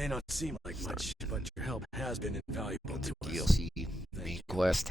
may not seem like much, but your help has been invaluable to us. DLC main quest.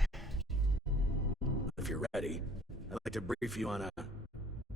If you're ready, I'd like to brief you on a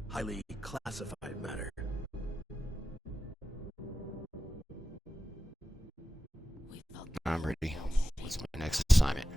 highly classified matter. I'm ready. What's my next assignment?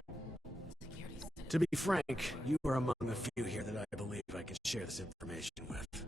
To be frank, you are among the few here that I believe I can share this information with.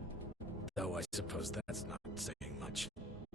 Though I suppose that's not saying much.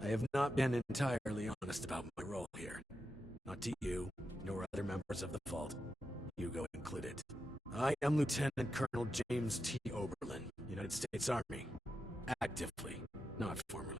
I have not been entirely honest about my role here. Not to you, nor other members of the Vault, Hugo included. I am Lieutenant Colonel James T. Oberlin, United States Army. Actively, not formerly.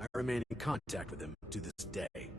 I remain in contact with him to this day.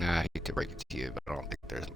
I hate to break it to you, but I don't think there's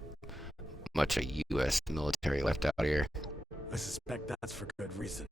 much of U.S. military left out here. I suspect that's for good reason.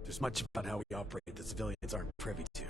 There's much about how we operate that civilians aren't privy to.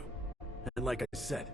And like I said,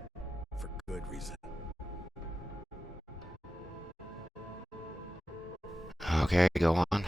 for good reason. Okay, go on.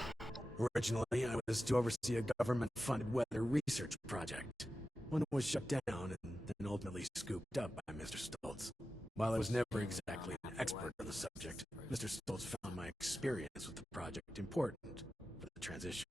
Originally, I was to oversee a government-funded weather research project. One was shut down and then ultimately scooped up by Mr. Stoltz. While I was never exactly an expert on the subject, Mr. Stoltz found my experience with the project important for the transition.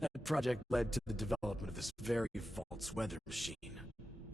That project led to the development of this very Vault's weather machine,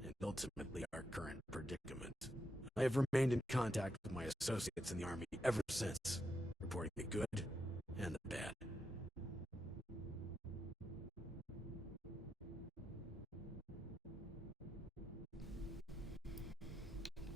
and ultimately our current predicament. I have remained in contact with my associates in the Army ever since, reporting the good and the bad.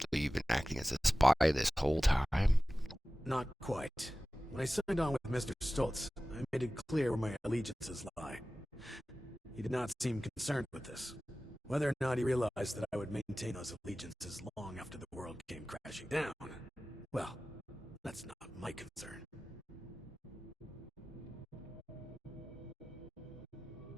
So you've been acting as a spy this whole time? Not quite. When I signed on with Mr. Stoltz, I made it clear where my allegiances lie. He did not seem concerned with this. Whether or not he realized that I would maintain those allegiances long after the world came crashing down, well, that's not my concern.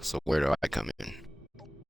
So where do I come in?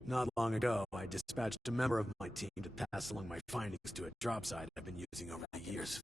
Not long ago, I dispatched a member of my team to pass along my findings to a drop site I've been using over the years.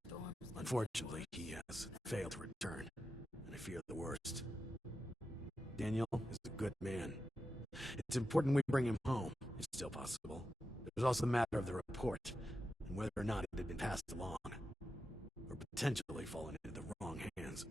Unfortunately, he has failed to return, and I fear the worst. Daniel is a good man. It's important we bring him home, if still possible. There's also the matter of the report, and whether or not it had been passed along, or potentially fallen into the wrong hands.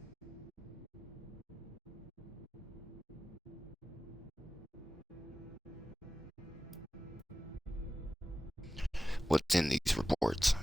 What's in these reports?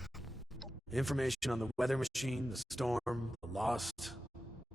Information on the weather machine, the storm, the lost,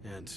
and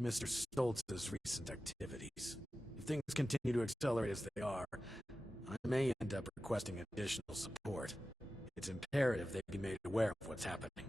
Mr. Stoltz's recent activities. If things continue to accelerate as they are, I may end up requesting additional support. It's imperative they be made aware of what's happening.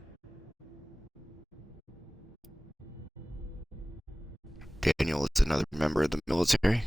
Daniel is another member of the military?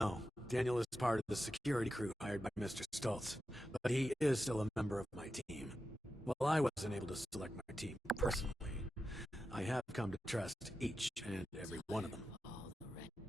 No, Daniel is part of the security crew hired by Mr. Stoltz, but he is still a member of my team. While I wasn't able to select my team personally, I have come to trust each and every one of them.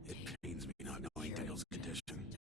It pains me not knowing Daniel's condition.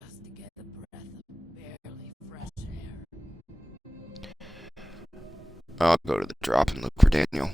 I'll go to the drop and look for Daniel.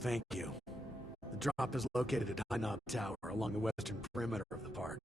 Thank you. The drop is located at High Knob Tower along the western perimeter of the park.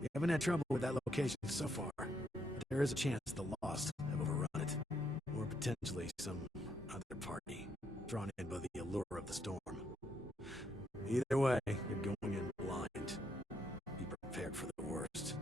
We haven't had trouble with that location so far, but there is a chance the Lost have overrun it, or potentially some other party, drawn in by the allure of the storm. Either way, you're going in blind. Be prepared for the worst.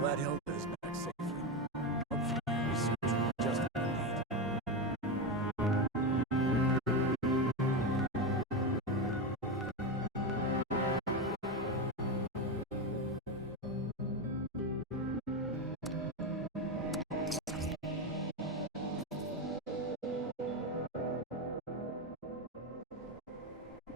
Glad Hilda is back safely. Hopefully, your research will just what we need.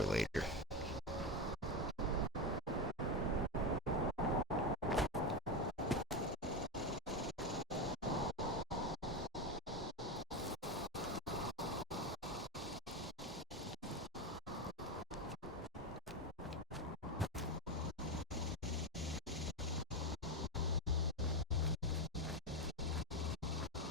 probably later.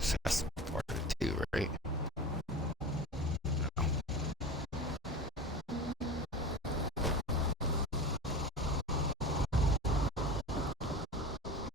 So that's part of it too, right?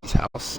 His house.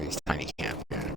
He's tiny camp. Yeah.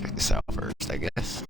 Check this out first, I guess.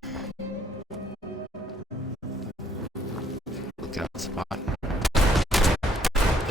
Looking at the spot.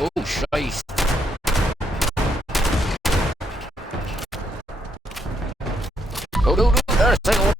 Oh, shice. Oh, no, no, there's a second one.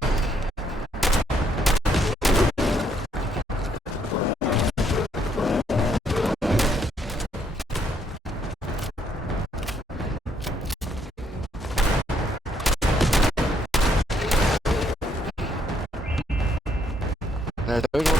There's a third one.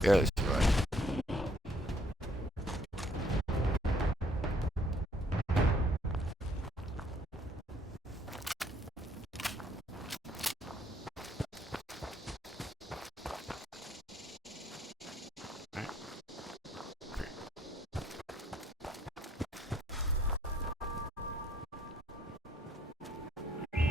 Barely survived.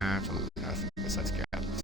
Absolutely nothing besides cabins.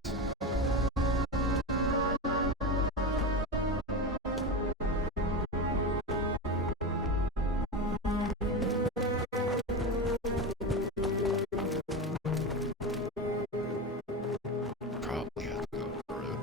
Probably have to go to the road.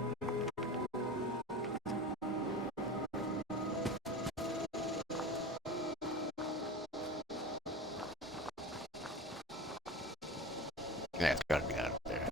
Yeah, it's gotta be out of there.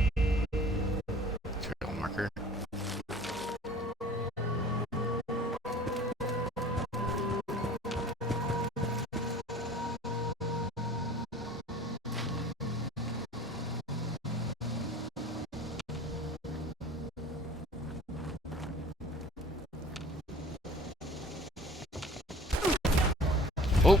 Oh,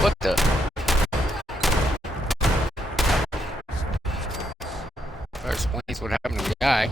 what the? That explains what happened to the guy.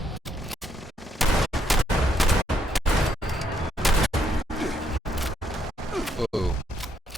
Whoa.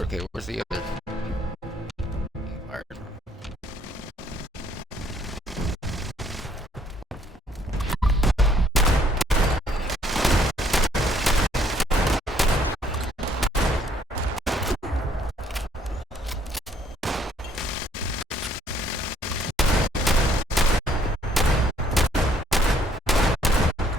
Okay, where's the other? Alright.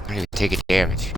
I didn't even take a damage.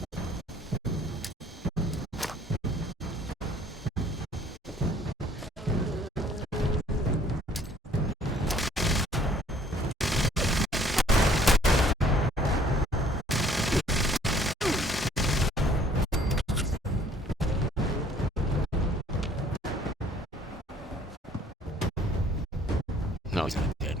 No, he's not dead.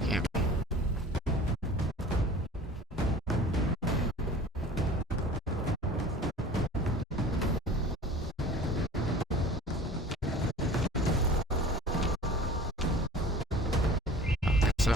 Damn. So,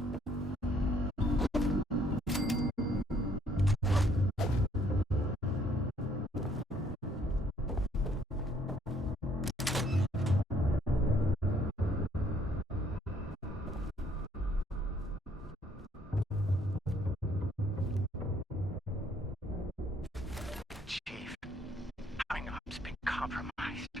compromised.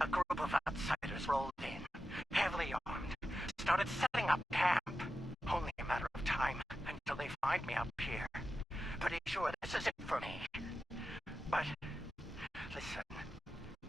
A group of outsiders rolled in, heavily armed, started setting up camp. Only a matter of time until they find me up here. Pretty sure this is it for me. But, listen,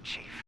Chief,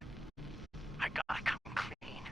I gotta come clean.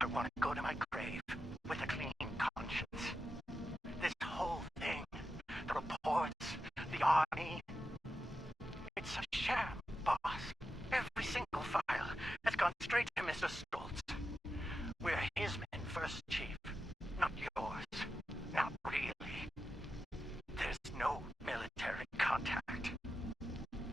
I want to go to my grave with a clean conscience. This whole thing, the reports, the army, it's a sham, boss. Every single file has gone straight to Mr. Stoltz. We're his men first, Chief, not yours. Not really. There's no military contact.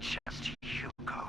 Just Hugo.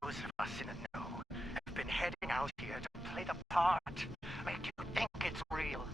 Those of us in the know have been heading out here to play the part, make you think it's real.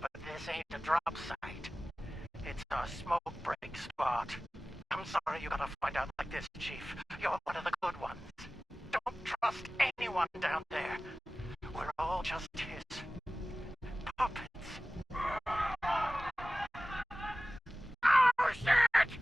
But this ain't a drop site. It's a smoke break spot. I'm sorry you gotta find out like this, Chief. You're one of the good ones. Don't trust anyone down there. We're all just his puppets. Oh, shit!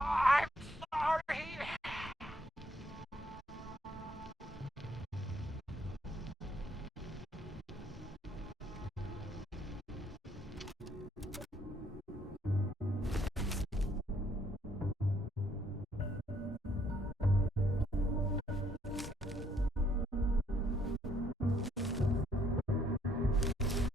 I'm sorry.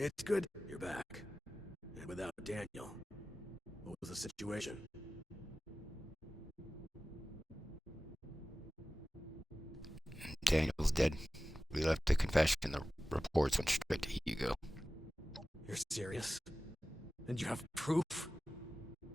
It's good you're back. And without Daniel, what was the situation? Daniel's dead. We left the confession. The reports went straight to Hugo. You're serious? And you have proof?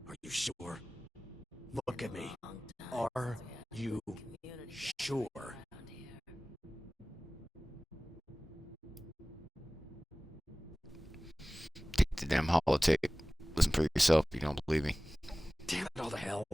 Are you sure? Look at me. Are you sure? Take the damn holotape. Listen for yourself if you don't believe me. Damn it all to hell.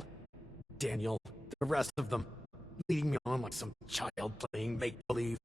Daniel, the rest of them, leading me on like some child playing make-believe.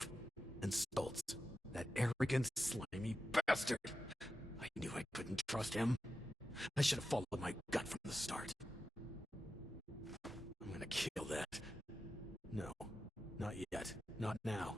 And Stoltz, that arrogant, slimy bastard. I knew I couldn't trust him. I should have followed my gut from the start. I'm gonna kill that. No, not yet. Not now.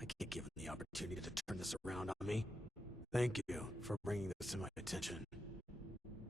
I can't give him the opportunity to turn this around on me. Thank you for bringing this to my attention.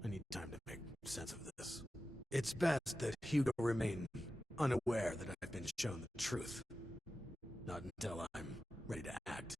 I need time to make sense of this. It's best that Hugo remain unaware that I've been shown the truth. Not until I'm ready to act.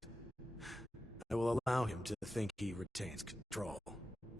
I will allow him to think he retains control.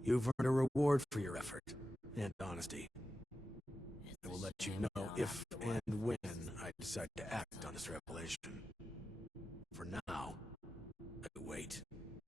You've earned a reward for your effort and honesty. I will let you know if and when I decide to act on this revelation. For now, I wait.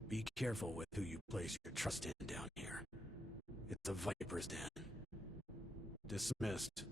Be careful with who you place your trust in down here. It's a viper's den. Dismissed.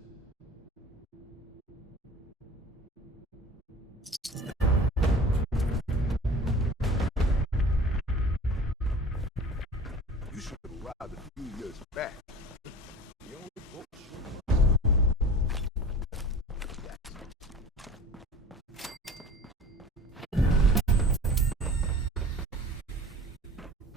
You should have arrived a few years back. The only bullshit.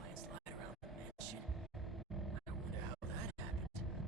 Landslide around the mansion. I wonder how that happened.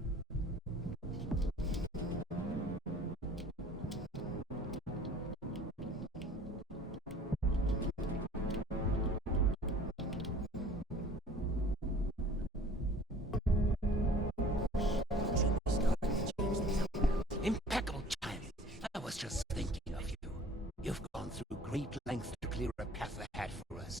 has the hat for us.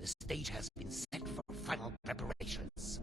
The stage has been set for final preparations.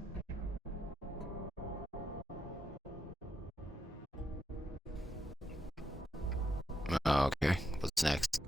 Okay, what's next?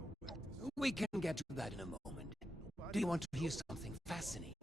We can get to that in a moment. Do you want to hear something fascinating?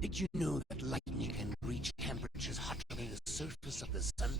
Did you know that lightning can reach temperatures hotter than the surface of the sun?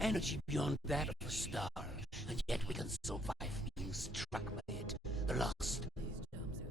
Energy beyond that of a star, and yet we can survive being struck by it. The Lost,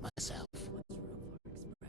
myself,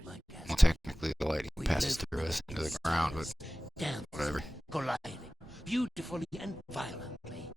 my Well, guest. technically the lightning We passes live through us into the in ground, but silence, dancing, whatever. colliding, beautifully and violently.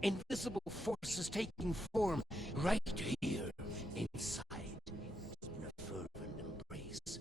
Invisible forces taking form right here, inside, in a fervent embrace.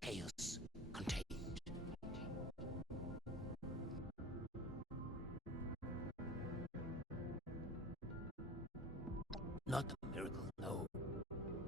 Chaos contained. Not a miracle, no.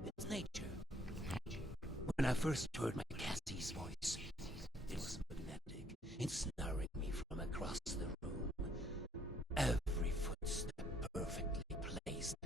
It's nature. When I first heard my Cassie's voice, it was magnetic, ensnaring me from across the room. Every footstep perfectly placed,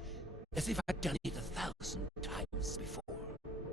as if I'd done it 1,000 times before.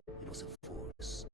It was a force,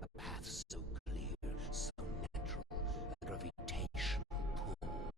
a path so clear, so natural, a gravitational pull.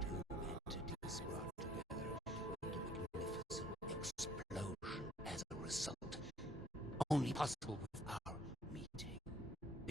Two entities brought together into a magnificent explosion as a result, only possible with our meeting.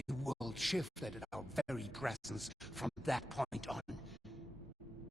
The world shifted at our very presence from that point on.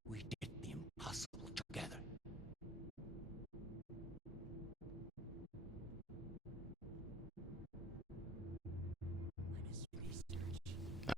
We did the impossible together.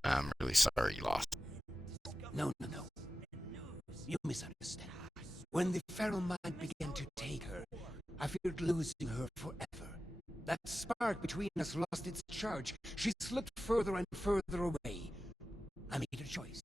I'm really sorry you lost. No. You misunderstand. When the feral mind began to take her, I feared losing her forever. That spark between us lost its charge. She slipped further and further away. I made a choice.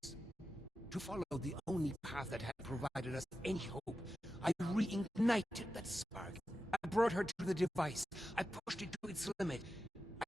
To follow the only path that had provided us any hope. I reignited that spark. I brought her to the device. I pushed it to its limit.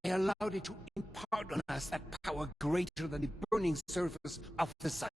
I allowed it to impart on us that power greater than the burning surface of the sun.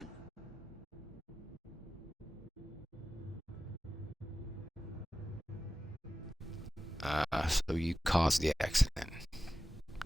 So you caused the accident.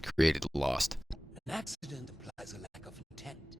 Created Lost. An accident implies a lack of intent.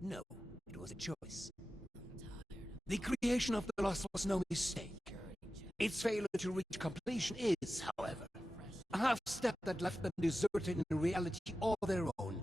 No, it was a choice. The creation of the Lost was no mistake. Its failure to reach completion is, however, a half-step that left them deserted in a reality all their own.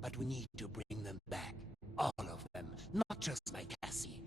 But we need to bring them back. All of them, not just my Cassie.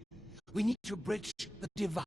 We need to bridge the divide.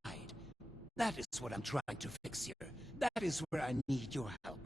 That is what I'm trying to fix here. That is where I need your help.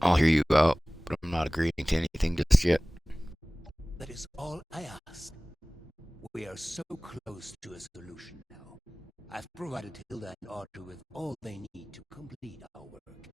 I'll hear you out, but I'm not agreeing to anything just yet. That is all I ask. We are so close to a solution now. I've provided Hilda and Audrey with all they need to complete our work.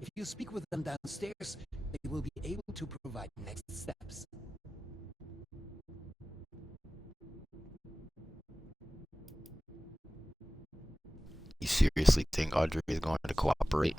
If you speak with them downstairs, they will be able to provide next steps. You seriously think Audrey is going to cooperate?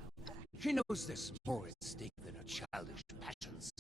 She knows there's more at stake than her childish passions.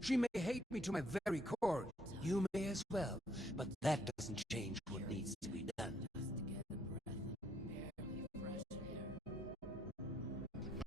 She may hate me to my very core. You may as well. But that doesn't change what needs to be done.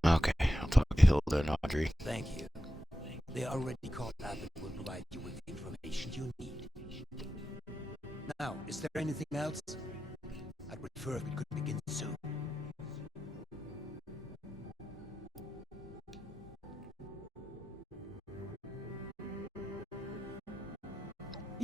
Okay, I'll talk to Hilda and Audrey. Thank you. They already called up and will provide you with the information you need. Now, is there anything else? I'd prefer if it could begin soon.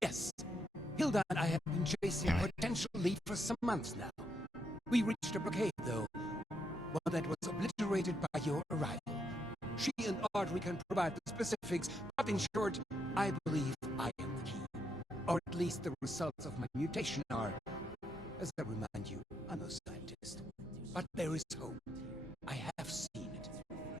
Yes. Hilda and I have been chasing a potential lead for some months now. We reached a blockade, though. One that was obliterated by your arrival. She and Audrey can provide the specifics, but in short, I believe I am the key. Or at least the results of my mutation are. As I remind you, I'm no scientist. But there is hope. I have seen it.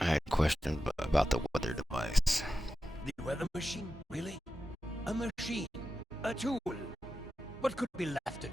I had a question about the weather device. The weather machine? Really? A machine? A tool? What could be left to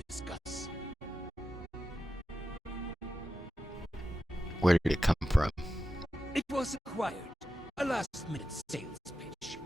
Where did it come from? It was acquired. A last-minute sales pitch.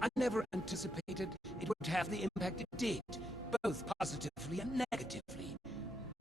I never anticipated it would have the impact it did, both positively and negatively.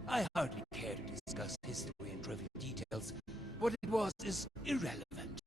I hardly care to discuss history and trivial details. What it was is irrelevant.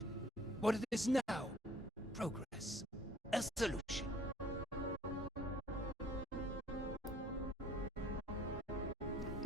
What it is now, progress. A solution.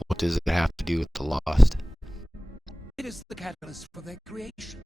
What does it have to do with the Lost? It is the catalyst for their creation,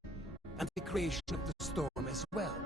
and the creation of the storm as well.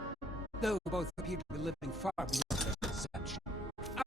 Though both appear to be living far beyond their conception.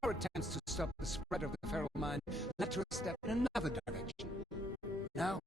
Our attempts to stop the spread of the feral mind led to a step in another direction. Now,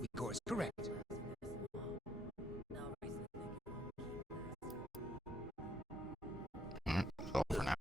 we course correct. That's all for now.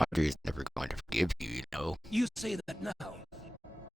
Audrey's never going to forgive you, you know. You say that now.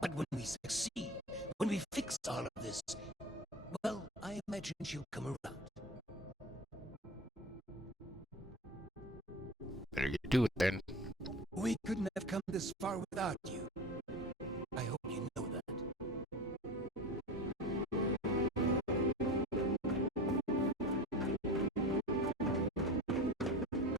But when we succeed, when we fix all of this, well, I imagine she'll come around. Better get to it then. We couldn't have come this far without you. I hope you know that.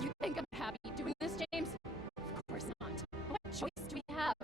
You think I'm happy doing this, James? Of course not. What choice do we have?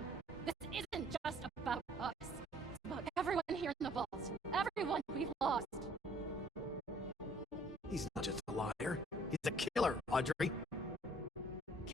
This isn't just about us. It's about everyone here in the vault. Everyone we've lost. He's not just a liar. He's a killer, Audrey.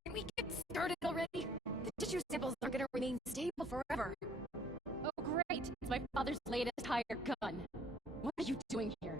Can we get started already? The tissue samples aren't gonna remain stable forever. Oh great, it's my father's latest hired gun. What are you doing here?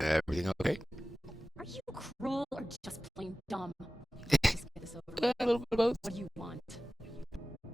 Everything okay? Are you cruel or just plain dumb? Just get this over with. A little bit of both. What do you want?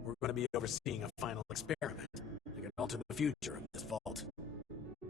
We're going to be overseeing a final experiment that could alter the future of this vault.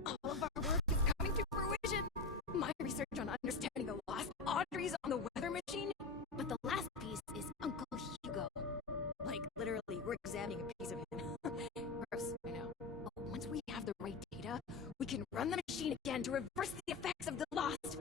All of our work is coming to fruition. My research on understanding the lost Audrey's on the weather machine. But the last piece is Uncle Hugo. Like, literally, we're examining a piece of him. Gross, I know. But once we have the right data, we can run the machine again to reverse the effects of the lost.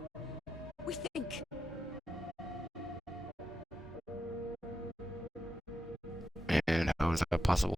We think. And how is that possible?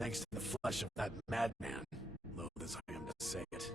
Thanks to the flesh of that madman, loath as I am to say it.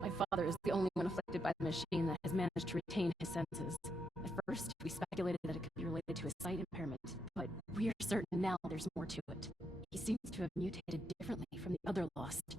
My father is the only one afflicted by the machine that has managed to retain his senses. At first, we speculated that it could be related to a sight impairment, but we are certain now there's more to it. He seems to have mutated differently from the other lost.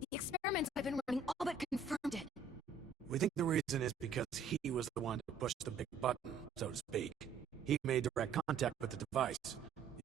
The experiments I've been running all but confirmed it. We think the reason is because he was the one to push the big button, so to speak. He made direct contact with the device.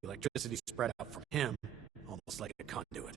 The electricity spread out from him, almost like a conduit.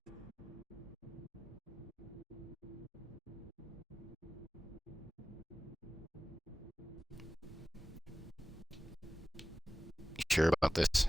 You sure about this?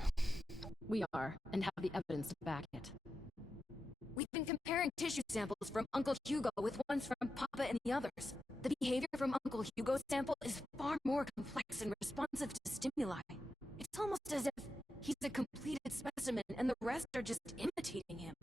We are, and have the evidence to back it. We've been comparing tissue samples from Uncle Hugo with ones from Papa and the others. The behavior from Uncle Hugo's sample is far more complex and responsive to stimuli. It's almost as if he's a completed specimen and the rest are just imitating him.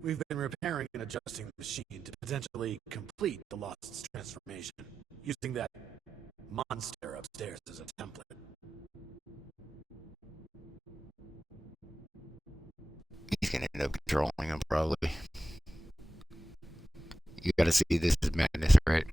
We've been repairing and adjusting the machine to potentially complete the Lost's transformation, using that monster upstairs as a template. He's gonna end up controlling him, probably. You gotta see this is madness, right?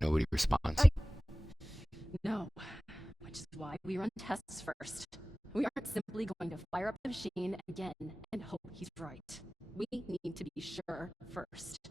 Nobody responds. No, which is why we run tests first. We aren't simply going to fire up the machine again and hope he's right. We need to be sure first.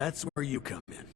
That's where you come in.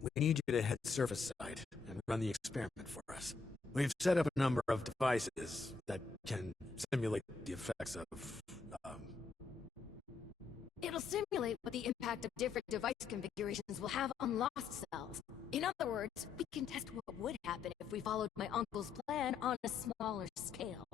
We need you to head surface side and run the experiment for us. We've set up a number of devices that can simulate the effects of, It'll simulate what the impact of different device configurations will have on lost cells. In other words, we can test what would happen if we followed my uncle's plan on a smaller scale.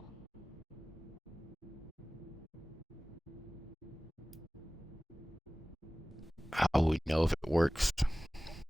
How will we know if it works?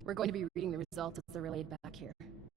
We're going to be reading the results as they're relayed back here.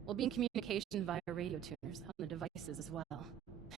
We'll be in communication via radio tuners on the devices as well.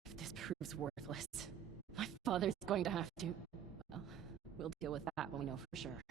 If this proves worthless, my father's going to have to... Well, we'll deal with that when we know for sure.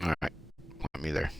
Alright, point me there.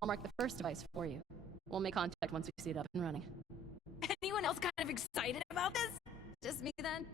I'll mark the first device for you. We'll make contact once we see it up and running. Anyone else kind of excited about this? Just me then?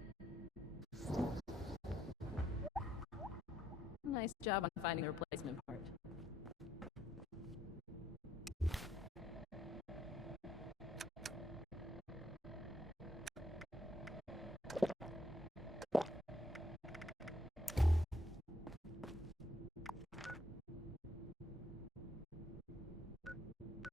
Nice job on finding a replacement part.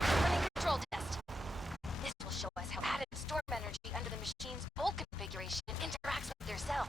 Running control test. This will show us how added storm energy under the machine's bolt configuration interacts with their cells.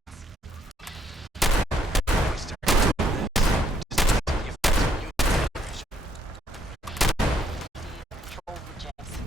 Control rejects.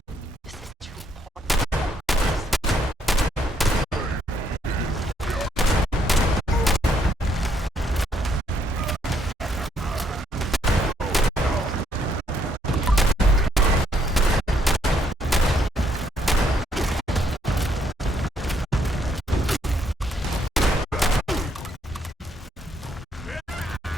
This is too important.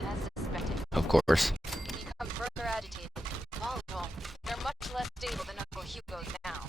As suspected, Of course. we become further agitated. Volatile. They're much less stable than Uncle Hugo's now.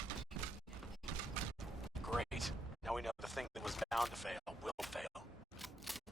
Great. Now we know the thing that was bound to fail will fail.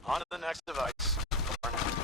On to the next device. For now.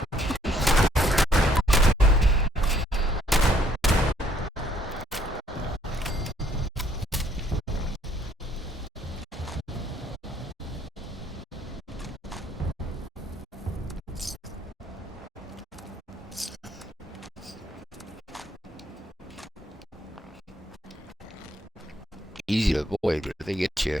easy to avoid, but if they get you.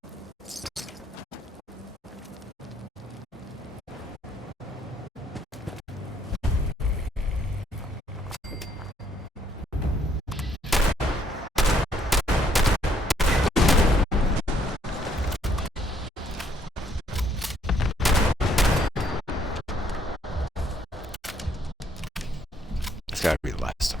It's gotta be the last time.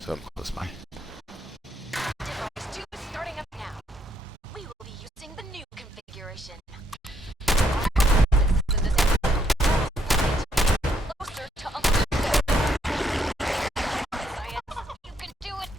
So I'm close by. Device 2 is starting up now. We will be using the new configuration. Closer to Uncle Science, you can do it.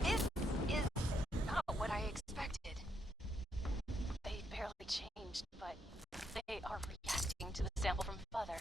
This is not what I expected. They barely changed, but they are reacting to the sample from Father,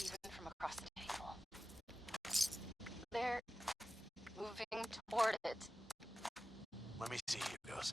even from across the table. They're moving toward it. Let me see, Hugos.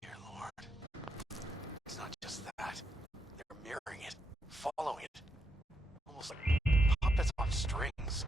Dear Lord. It's not just that. They're mirroring it, following it. Almost like puppets on strings.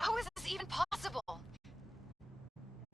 How is this even possible?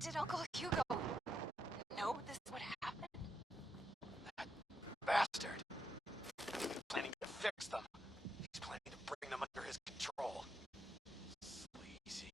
Did Uncle Hugo know this would happen? That bastard. He's planning to fix them. He's planning to bring them under his control. Sleazy,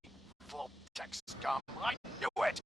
full-tech scum. I knew it!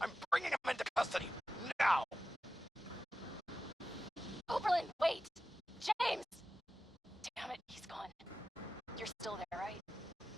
I'm bringing him into custody now! Oberlin, wait! James! Damn it, he's gone. You're still there, right?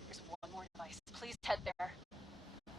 There's one more device. Please head there.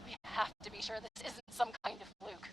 We have to be sure this isn't some kind of fluke.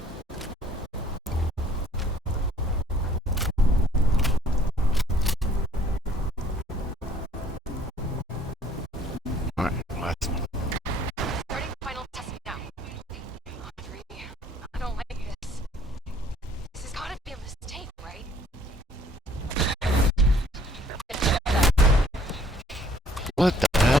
What the hell?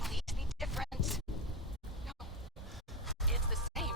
Please be different. No, it's the same.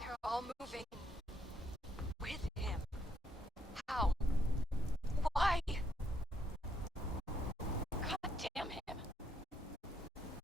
They're all moving with him. How? Why? God damn him.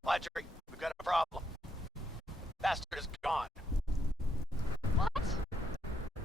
Marjorie, we've got a problem. Bastard is gone. What?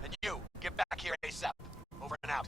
And you, get back here ASAP. Over and out.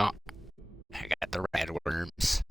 Oh, I got the red worms.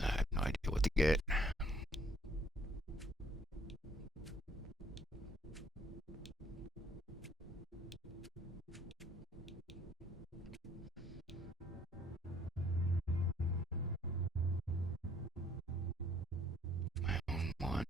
I have no idea what to get. My own one.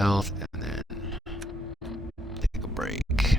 health, and then take a break.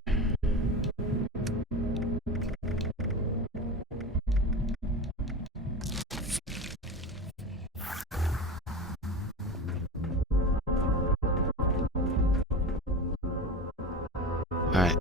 Alright.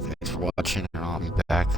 Thanks for watching, and I'll be back